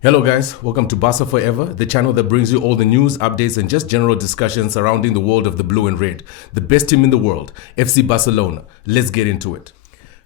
Hello guys, welcome to Barca Forever, the channel that brings you all the news, updates and just general discussions surrounding the world of the blue and red. The best team in the world, FC Barcelona. Let's get into it.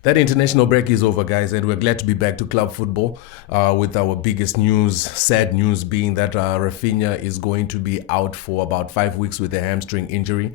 That international break is over, guys, and we're glad to be back to club football with our biggest news, sad news being that Rafinha is going to be out for about 5 weeks with a hamstring injury.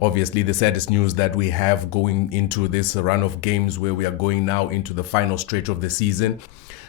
Obviously, the saddest news that we have going into this run of games where we are going now into the final stretch of the season.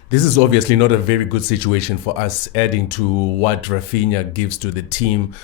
This is obviously not a very good situation for us, adding to what Rafinha gives to the team.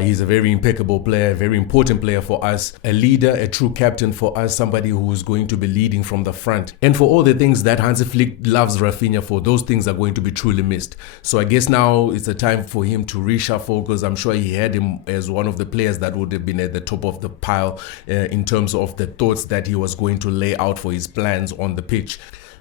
He's a very impeccable player, a very important player for us, a leader, a true captain for us, somebody who is going to be leading from the front. And for all the things that Hansi Flick loves Rafinha for, those things are going to be truly missed. So I guess now it's a time for him to reshuffle, because I'm sure he had him as one of the players that would have been at the top of the pile in terms of the thoughts that he was going to lay out for his plans on the pitch.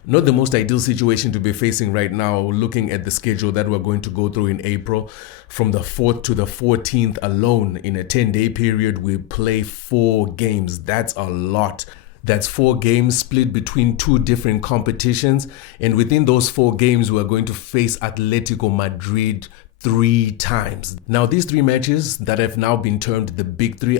Not the most ideal situation to be facing right now, looking at the schedule that we're going to go through in April. From the 4th to the 14th alone, in a 10-day period, we play 4 games. That's a lot. That's 4 games split between 2 different competitions. And within those 4 games, we're going to face Atletico Madrid 3 times. Now, these 3 matches that have now been termed the big 3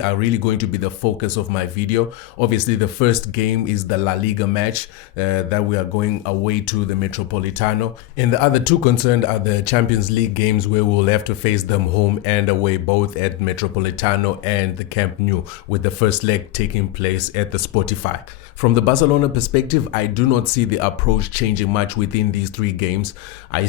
are really going to be the focus of my video. Obviously, the first game is the La Liga match that we are going away to the Metropolitano. And the other 2 concerned are the Champions League games, where we'll have to face them home and away, both at Metropolitano and the Camp Nou, with the first leg taking place at the Spotify. From the Barcelona perspective, I do not see the approach changing much within these 3 games. I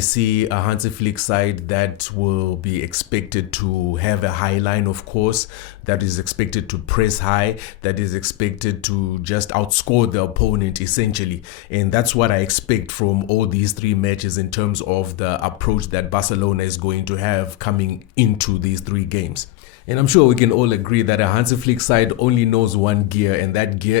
see a Hansi Flick side that will be expected to have a high line, of course, that is expected to press high, that is expected to just outscore the opponent essentially. And that's what I expect from all these 3 matches in terms of the approach that Barcelona is going to have coming into these 3 games. And I'm sure we can all agree that a Hansi Flick side only knows one gear, and that gear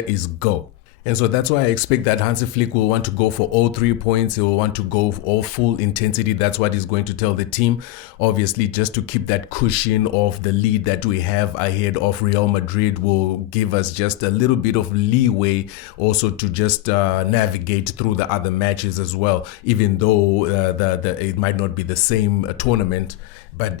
is go. And so that's why I expect that Hansi Flick will want to go for all 3 points. He will want to go for all full intensity. That's what he's going to tell the team. Obviously, just to keep that cushion of the lead that we have ahead of Real Madrid will give us just a little bit of leeway also to just navigate through the other matches as well. Even though it might not be the same tournament, but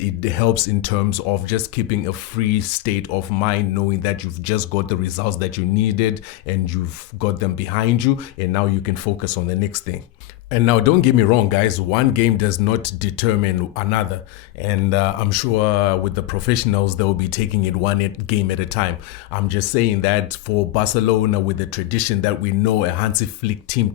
it helps in terms of just keeping a free state of mind, knowing that you've just got the results that you needed and you've got them behind you, and now you can focus on the next thing. And now, don't get me wrong, guys, one game does not determine another. And I'm sure with the professionals, they'll be taking it one game at a time. I'm just saying that for Barcelona, with the tradition that we know a Hansi Flick team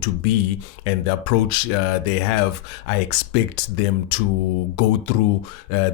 to be and the approach they have, I expect them to go through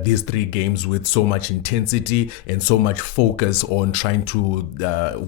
these 3 games with so much intensity and so much focus on trying to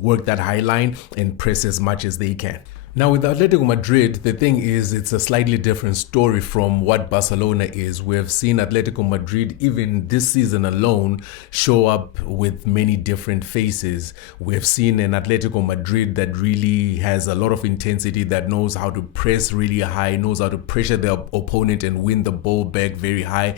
work that high line and press as much as they can. Now, with Atletico Madrid, the thing is, it's a slightly different story from what Barcelona is. We have seen Atletico Madrid, even this season alone, show up with many different faces. We have seen an Atletico Madrid that really has a lot of intensity, that knows how to press really high, knows how to pressure their opponent and win the ball back very high,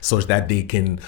so that they can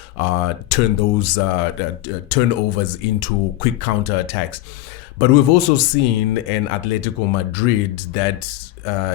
turn those turnovers into quick counter-attacks. But we've also seen an Atletico Madrid that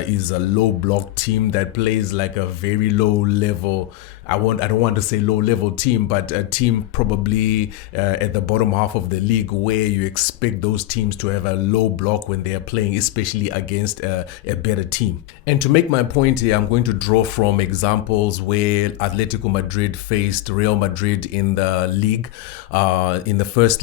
is a low block team that plays like a very low level. I don't want to say low level team, but a team probably at the bottom half of the league, where you expect those teams to have a low block when they are playing, especially against a better team. And to make my point here, I'm going to draw from examples where Atletico Madrid faced Real Madrid in the league. In the first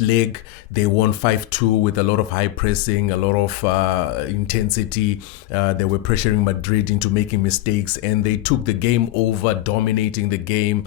leg, they won 5-2 with a lot of high pressing, a lot of intensity. They were pressuring Madrid into making mistakes, and they took the game over, dominating the game,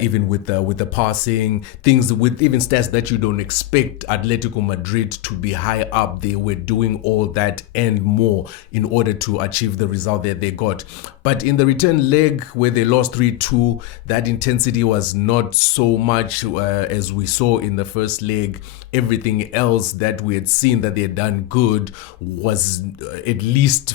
even with the passing, things with even stats that you don't expect Atletico Madrid to be high up. They were doing all that and more in order to achieve the result that they got. But in the return leg, where they lost 3-2, that intensity was not so much as we saw in the first leg. Everything else that we had seen that they had done good was at least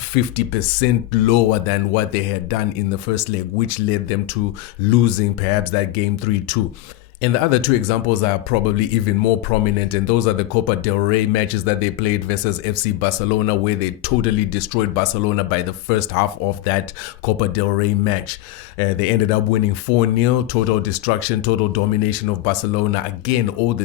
50% lower than what they had done in the first leg, which led them to losing perhaps that game 3-2. And the other two examples are probably even more prominent, and those are the Copa del Rey matches that they played versus FC Barcelona, where they totally destroyed Barcelona by the first half of that Copa del Rey match. They ended up winning 4-0, total destruction, total domination of Barcelona. Again, all the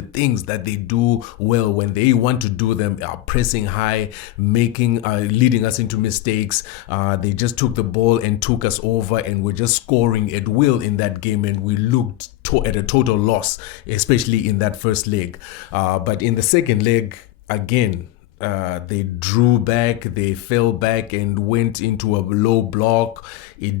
things that they do well when they want to do them are pressing high, leading us into mistakes. They just took the ball and took us over, and were just scoring at will in that game, and we looked at a total loss, especially in that first leg. But in the second leg, again, they drew back, they fell back and went into a low block. It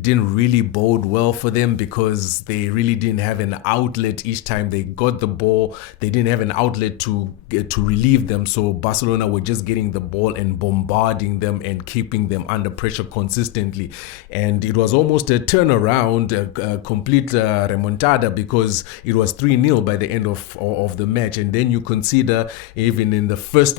didn't really bode well for them because they really didn't have an outlet each time they got the ball. They didn't have an outlet to relieve them. So Barcelona were just getting the ball and bombarding them and keeping them under pressure consistently. And it was almost a turnaround, a complete remontada, because it was 3-0 by the end of the match. And then you consider even in the first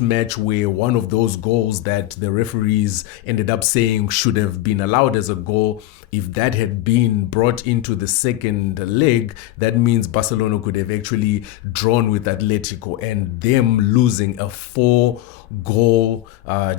match where one of those goals that the referees ended up saying should have been allowed as a goal, if that had been brought into the second leg, that means Barcelona could have actually drawn with Atletico, and them losing a 4-goal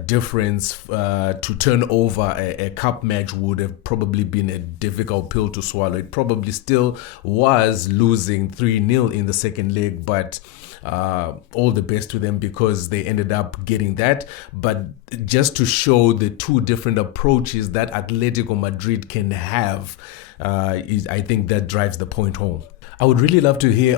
difference to turn over a cup match would have probably been a difficult pill to swallow. It probably still was losing 3-0 in the second leg, but all the best to them because they ended up getting that. But just to show the two different approaches that Atletico Madrid can have, I think that drives the point home. I would really love to hear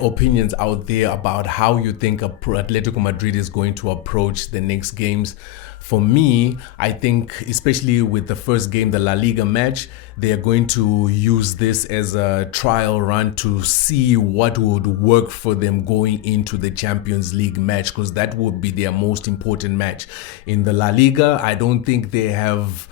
opinions out there about how you think Atletico Madrid is going to approach the next games. For me, I think, especially with the first game, the La Liga match, they are going to use this as a trial run to see what would work for them going into the Champions League match, because that would be their most important match. In the La Liga, I don't think they have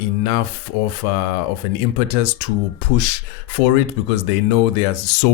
enough of an impetus to push for it, because they know they are so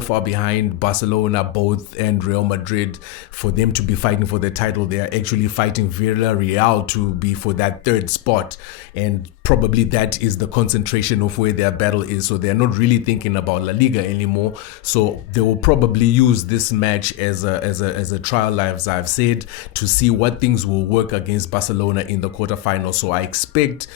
far behind Barcelona both and Real Madrid. For them to be fighting for the title, they are actually fighting Villarreal to be for that third spot, and probably that is the concentration of where their battle is. So they're not really thinking about La Liga anymore. So they will probably use this match as a trial, as I've said, to see what things will work against Barcelona in the quarterfinals. So I expect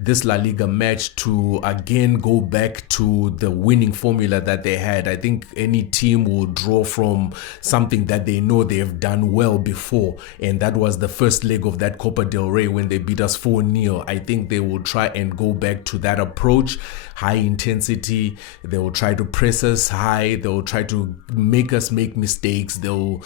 this La Liga match to again go back to the winning formula that they had. I think any team will draw from something that they know they have done well before, and that was the first leg of that Copa del Rey when they beat us 4-0. I think they will try and go back to that approach, high intensity. They will try to press us high. They will try to make us make mistakes. They'll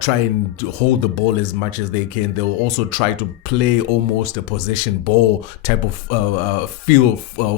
try and hold the ball as much as they can. They'll also try to play almost a possession ball type of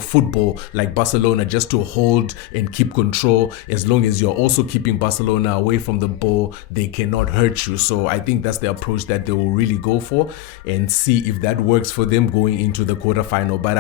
football like Barcelona, just to hold and keep control. As long as you're also keeping Barcelona away from the ball, they cannot hurt you. So I think that's the approach that they will really go for, and see if that works for them going into the quarterfinal. But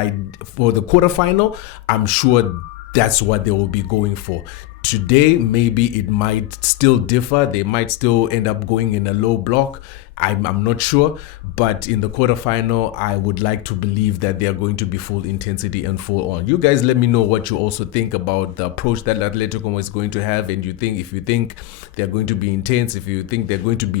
for the quarterfinal, I'm sure that's what they will be going for. Today, maybe it might still differ. They might still end up going in a low block. I'm not sure, but in the quarterfinal, I would like to believe that they are going to be full intensity and full on. You guys let me know what you also think about the approach that Atletico is going to have, and if you think they're going to be intense, if you think they're going to be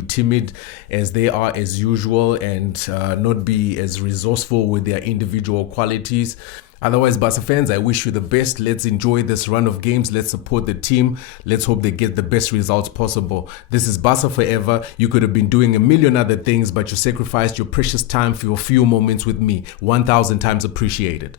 timid as they are as usual, and not be as resourceful with their individual qualities. Otherwise, Barca fans, I wish you the best. Let's enjoy this run of games. Let's support the team. Let's hope they get the best results possible. This is Barca Forever. You could have been doing a million other things, but you sacrificed your precious time for your few moments with me. 1,000 times appreciated.